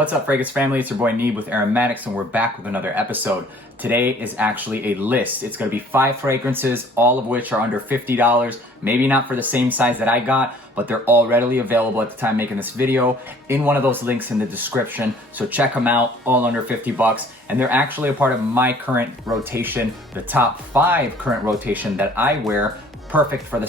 What's up, Fragrance family? It's your boy Neeb with Aromatics, and we're back with another episode. Today is actually a list. It's going to be 5 fragrances, all of which are under $50. Maybe not for the same size that I got, but they're all readily available at the time making this video in one of those links in the description. So check them out, all under 50 bucks. And they're actually a part of my current rotation, the top 5 current rotation that I wear, perfect for the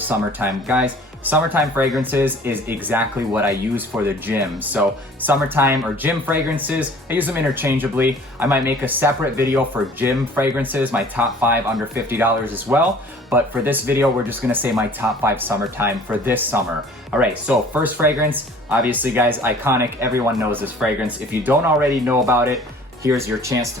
summertime. Guys, summertime fragrances is exactly what I use for the gym. So summertime or gym fragrances, I use them interchangeably. I might make a separate video for gym fragrances, my top 5 under $50 as well. But for this video, we're just gonna say my top 5 summertime for this summer. All right, so first fragrance, obviously guys, iconic. Everyone knows this fragrance. If you don't already know about it, here's your chance to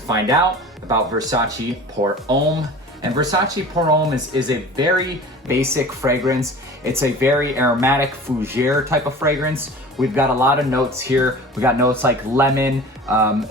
find out about Versace Pour Homme. And Versace Pour Homme is a very basic fragrance. It's a very aromatic fougere type of fragrance. We've got a lot of notes here. We got notes like lemon,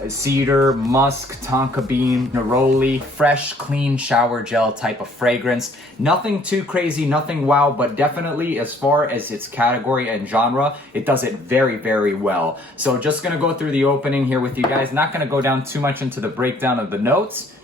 cedar, musk, tonka bean, neroli, fresh, clean shower gel type of fragrance. Nothing too crazy, nothing wow, but definitely as far as its category and genre, it does it very, very well. So just gonna go through the opening here with you guys. Not gonna go down too much into the breakdown of the notes.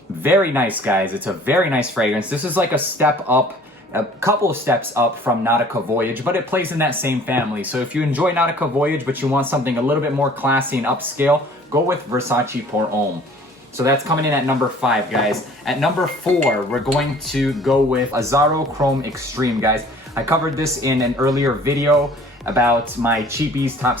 Very nice, guys. It's a very nice fragrance. This is like a step up, a couple of steps up from Nautica Voyage, but it plays in that same family. So if you enjoy Nautica Voyage, but you want something a little bit more classy and upscale, go with Versace Pour Homme. So that's coming in at number 5, guys. At number 4, we're going to go with AZZARO Chrome Extreme, guys. I covered this in an earlier video about my cheapies, top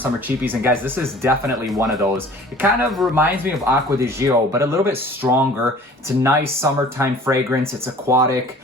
summer cheapies, and guys, this is definitely one of those. It kind of reminds me of Acqua di Gio, but a little bit stronger. It's a nice summertime fragrance. It's aquatic.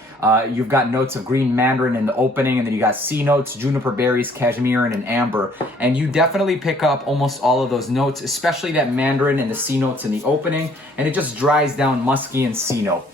You've got notes of green mandarin in the opening, and then you got C notes, juniper berries, cashmere, and amber. And you definitely pick up almost all of those notes, especially that mandarin and the C notes in the opening, and it just dries down musky and C note.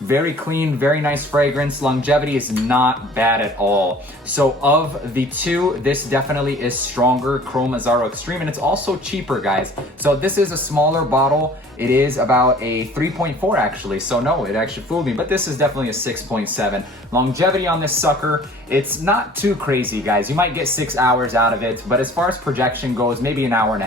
Very clean, very nice fragrance. Longevity is not bad at all. So of the two, this definitely is stronger, Chrome AZZARO Extreme, and it's also cheaper, guys. So this is a smaller bottle. It is about a 3.4 actually. So no, it actually fooled me, but this is definitely a 6.7. Longevity on this sucker, it's not too crazy, guys. You might get 6 hours out of it, but as far as projection goes, maybe an hour and a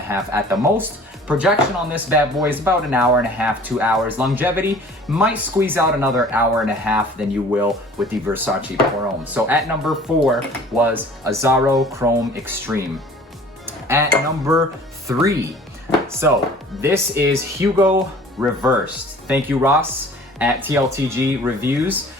half at the most. Projection on this bad boy is about an hour and a half, 2 hours. Longevity might squeeze out another hour and a half than you will with the Versace Pour Homme. So at number 4 was AZZARO Chrome Extreme. At number 3, so this is HUGO Reversed. Thank you, Ross, at TLTG Reviews.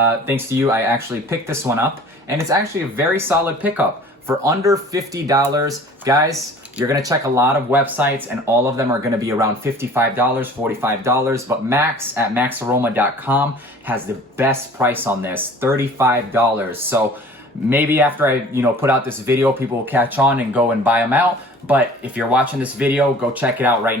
Thanks to you, I actually picked this one up, and it's actually a very solid pickup. For under $50, guys, you're gonna check a lot of websites, and all of them are gonna be around $55, $45, but Max at maxaroma.com has the best price on this, $35. So maybe after I, put out this video, people will catch on and go and buy them out. But if you're watching this video, go check it out right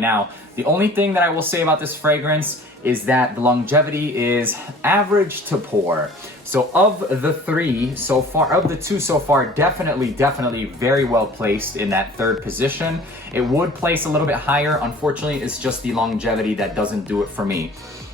now. The only thing that I will say about this fragrance is that the longevity is average to poor. So of the 3 so far, of the 2 so far, definitely very well placed in that 3rd position. It would place a little bit higher. Unfortunately, it's just the longevity that doesn't do it for me.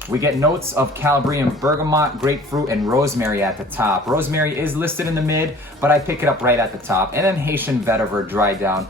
We get notes of Calabrian bergamot, grapefruit, and rosemary at the top. Rosemary is listed in the mid, but I pick it up right at the top. And then Haitian vetiver dry down.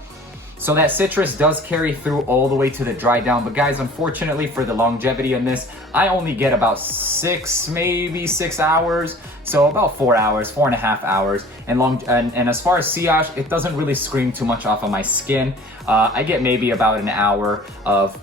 So that citrus does carry through all the way to the dry down, but guys, unfortunately for the longevity in this, I only get about 6, maybe 6 hours. So about 4 hours, 4.5 hours. And as far as sillage, it doesn't really scream too much off of my skin. I get maybe about an hour of,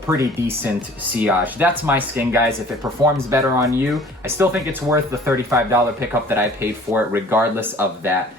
pretty decent sillage. That's my skin, guys. If it performs better on you, I still think it's worth the $35 pickup that I paid for it, regardless of that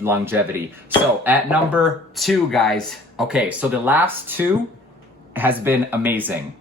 longevity. So at number 2, guys, okay, so the last 2 has been amazing,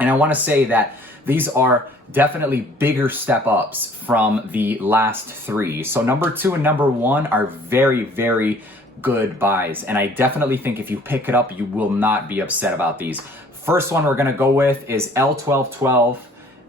and I want to say that these are definitely bigger step ups from the last 3. So number 2 and number 1 are very, very good buys, and I definitely think if you pick it up, you will not be upset about these. First one we're gonna go with is L1212,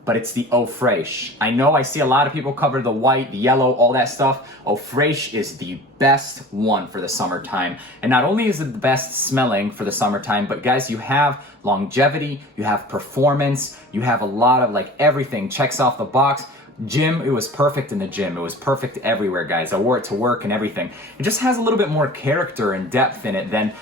but it's the Eau Fraiche. I know I see a lot of people cover the white, the yellow, all that stuff. Eau Fraiche is the best one for the summertime. And not only is it the best smelling for the summertime, but guys, you have longevity, you have performance, you have a lot of everything checks off the box. Gym, it was perfect in the gym. It was perfect everywhere, guys. I wore it to work and everything. It just has a little bit more character and depth in it than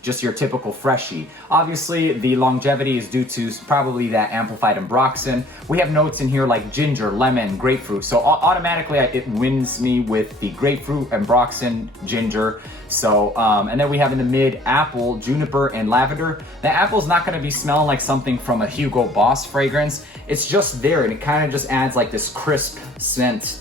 just your typical freshie. Obviously, the longevity is due to probably that amplified ambroxan. We have notes in here like ginger, lemon, grapefruit. So automatically it wins me with the grapefruit, ambroxan, ginger. So, and then we have in the mid apple, juniper, and lavender. The apple's not gonna be smelling like something from a Hugo Boss fragrance. It's just there, and it kind of just adds like this crisp scent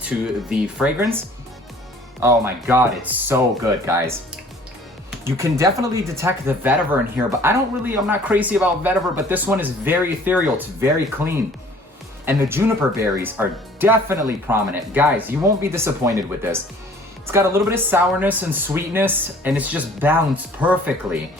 to the fragrance. Oh my God, it's so good, guys. You can definitely detect the vetiver in here, but I'm not crazy about vetiver, but this one is very ethereal, it's very clean. And the juniper berries are definitely prominent. Guys, you won't be disappointed with this. It's got a little bit of sourness and sweetness, and it's just balanced perfectly.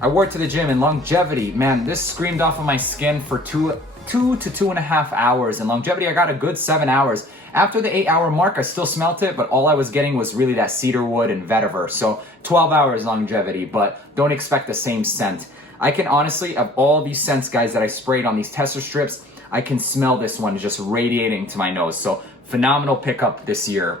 I wore it to the gym, and longevity, man, this screamed off of my skin for 2 to 2.5 hours. And longevity, I got a good 7 hours. After the 8-hour mark, I still smelt it, but all I was getting was really that cedar wood and vetiver. So 12 hours longevity, but don't expect the same scent. I can honestly, of all these scents, guys, that I sprayed on these tester strips, I can smell this one just radiating to my nose. So phenomenal pickup this year.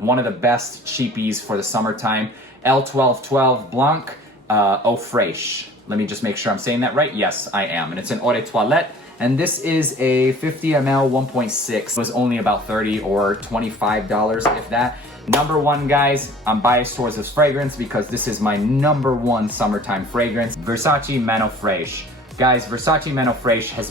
One of the best cheapies for the summertime. L1212 Blanc Eau Fraiche. Let me just make sure I'm saying that right. Yes, I am. And it's an eau de toilette. And this is a 50 ml 1.6. It was only about $30 or $25, if that. Number one, guys, I'm biased towards this fragrance because this is my number one summertime fragrance. Versace Man Eau Fraiche. Guys, Versace Man Eau Fraiche has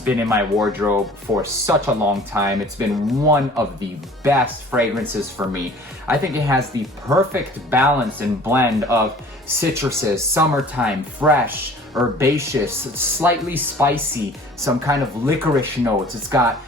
been in my wardrobe for such a long time. It's been one of the best fragrances for me. I think it has the perfect balance and blend of citruses, summertime, fresh, herbaceous, slightly spicy, some kind of licorice notes. It's got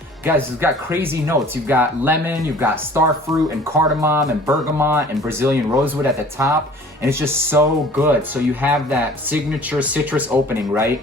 crazy notes. You've got lemon, you've got starfruit and cardamom and bergamot and Brazilian rosewood at the top, and it's just so good. So you have that signature citrus opening, right?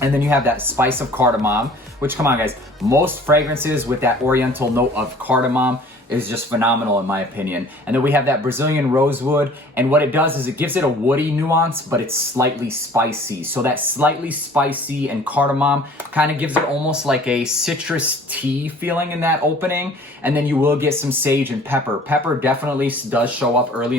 And then you have that spice of cardamom, which, come on guys, most fragrances with that oriental note of cardamom is just phenomenal in my opinion. And then we have that Brazilian rosewood, and what it does is it gives it a woody nuance, but it's slightly spicy. So that slightly spicy and cardamom kind of gives it almost like a citrus tea feeling in that opening. And then you will get some sage and pepper. Pepper definitely does show up early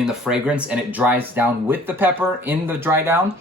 in the fragrance, and it dries down with the pepper in the dry down.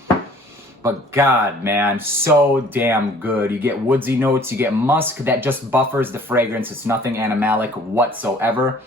But God, man, so damn good. You get woodsy notes, you get musk that just buffers the fragrance. It's nothing animalic whatsoever.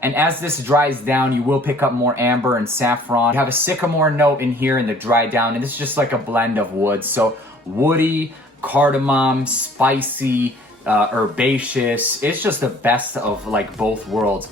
And as this dries down, you will pick up more amber and saffron. You have a sycamore note in here in the dry down, and it's just like a blend of woods. So woody, cardamom, spicy, herbaceous. It's just the best of like both worlds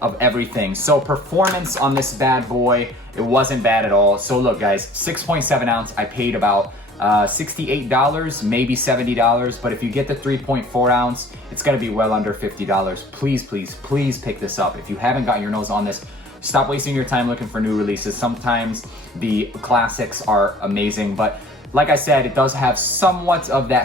of everything. So performance on this bad boy, it wasn't bad at all. So look guys, 6.7 ounce, I paid about $68, maybe $70, but if you get the 3.4 ounce, it's gonna be well under $50. Please, please, please pick this up. If you haven't gotten your nose on this, stop wasting your time looking for new releases. Sometimes the classics are amazing, but like I said, it does have somewhat of that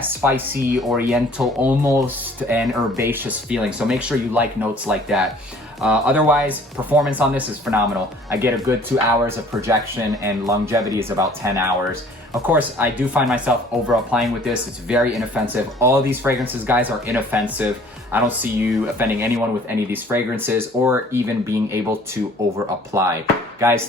spicy, oriental, almost an herbaceous feeling. So make sure you like notes like that. Otherwise, performance on this is phenomenal. I get a good 2 hours of projection, and longevity is about 10 hours. Of course, I do find myself over applying with this. It's very inoffensive. All of these fragrances, guys, are inoffensive. I don't see you offending anyone with any of these fragrances or even being able to over apply. Guys,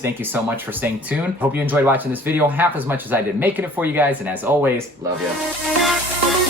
thank you so much for staying tuned. Hope you enjoyed watching this video half as much as I did making it for you guys. And as always, love you.